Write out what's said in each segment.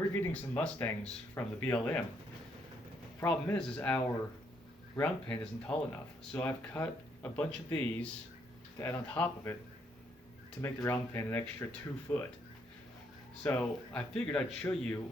we're getting some Mustangs from the BLM. Problem is our round pin isn't tall enough. So I've cut a bunch of these to add on top of it to make the round pin an extra 2 foot. So I figured I'd show you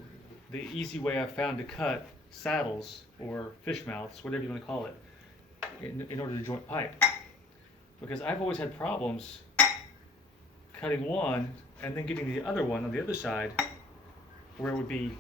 the easy way I found to cut saddles or fish mouths, whatever you want to call it, in order to joint pipe. Because I've always had problems cutting one and then getting the other one on the other side where it would be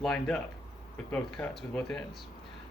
lined up with both cuts, with both ends.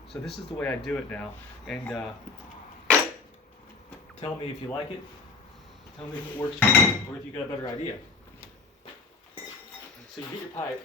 So this is the way I do it now. And tell me if you like it. Tell me if it works for you or if you got a better idea. So you get your pipe.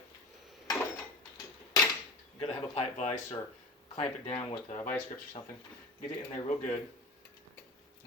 You gotta have a pipe vise or clamp it down with vice grips or something. Get it in there real good,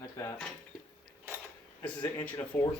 like that. This is an 1 1/4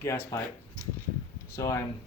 gas pipe. So I'm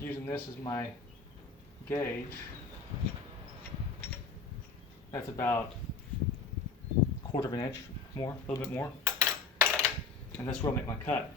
using this as my gauge. That's about 1/4 inch more, a little bit more. And that's where I'll make my cut.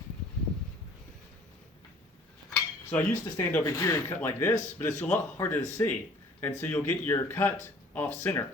So I used to stand over here and cut like this, but it's a lot harder to see. And so you'll get your cut off center.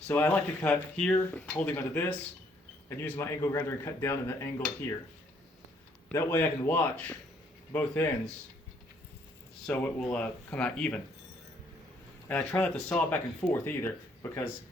So I like to cut here, holding onto this, and use my angle grinder and cut down in the angle here. That way I can watch both ends so it will come out even. And I try not to saw back and forth either, because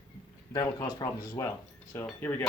that'll cause problems as well. So here we go.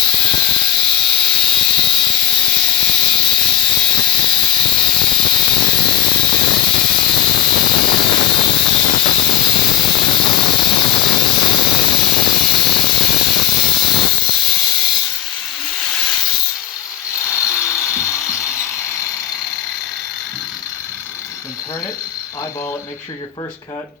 Then turn it, eyeball it, make sure your first cut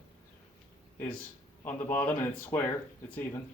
is on the bottom and it's square, it's even.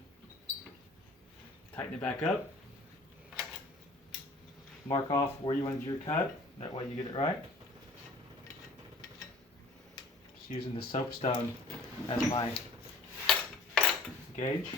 Tighten it back up. Mark off where you wanted your cut, that way you get it right. Just using the soapstone as my gauge.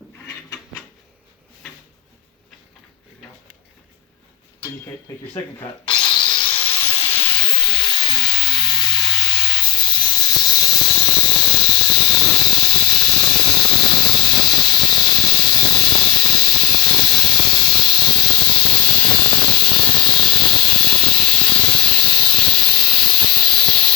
There you go. Then you can take your second cut.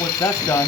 Once that's done,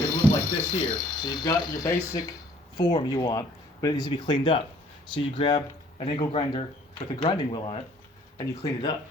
it'll look like this here. So you've got your basic form you want, but it needs to be cleaned up. So you grab an angle grinder with a grinding wheel on it, and you clean it up.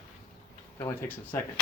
That only takes a second.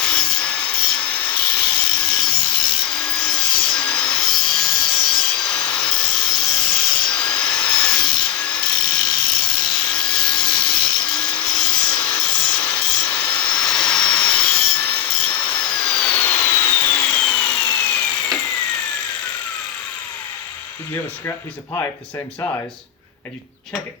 You have a scrap piece of pipe the same size, and you check it.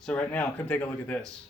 So right now, come take a look at this.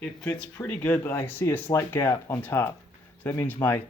It fits pretty good, but I see a slight gap on top. So that means my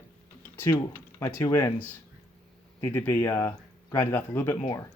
two ends need to be grinded off a little bit more.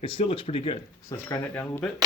It still looks pretty good. So let's grind that down a little bit.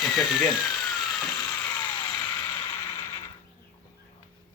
And check it again.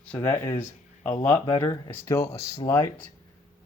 So that is a lot better. It's still a slight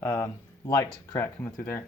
light crack coming through there.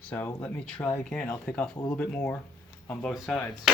So let me try again. I'll take off a little bit more on both sides.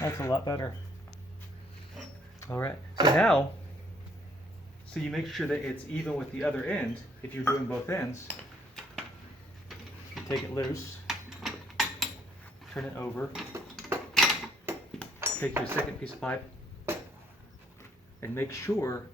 That's a lot better. All right, so now, so you make sure that it's even with the other end. If you're doing both ends, you take it loose, turn it over, take your second piece of pipe, and make sure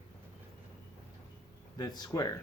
that it's square.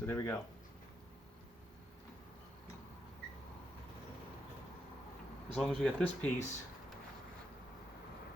So there we go. As long as we get this piece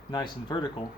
nice and vertical,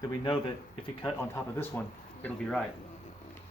then we know that if we cut on top of this one, it'll be right.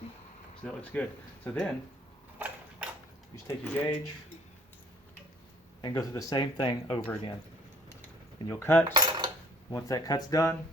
So that looks good. So then, you just take your gauge and go through the same thing over again. And you'll cut. Once that cut's done,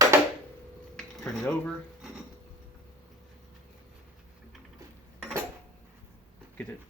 turn it over. Get it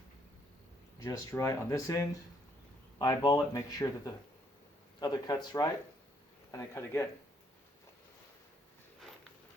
just right on this end. Eyeball it, make sure that the other cut's right, and then cut again.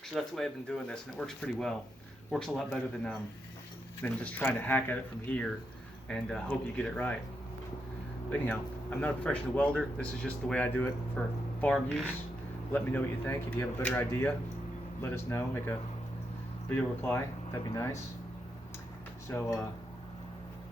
So that's the way I've been doing this, and it works pretty well. Works a lot better than just trying to hack at it from here and hope you get it right. But anyhow, I'm not a professional welder. This is just the way I do it for farm use. Let me know what you think. If you have a better idea, let us know. Make a video reply. That'd be nice. So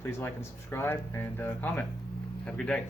please like and subscribe and comment. Have a good day.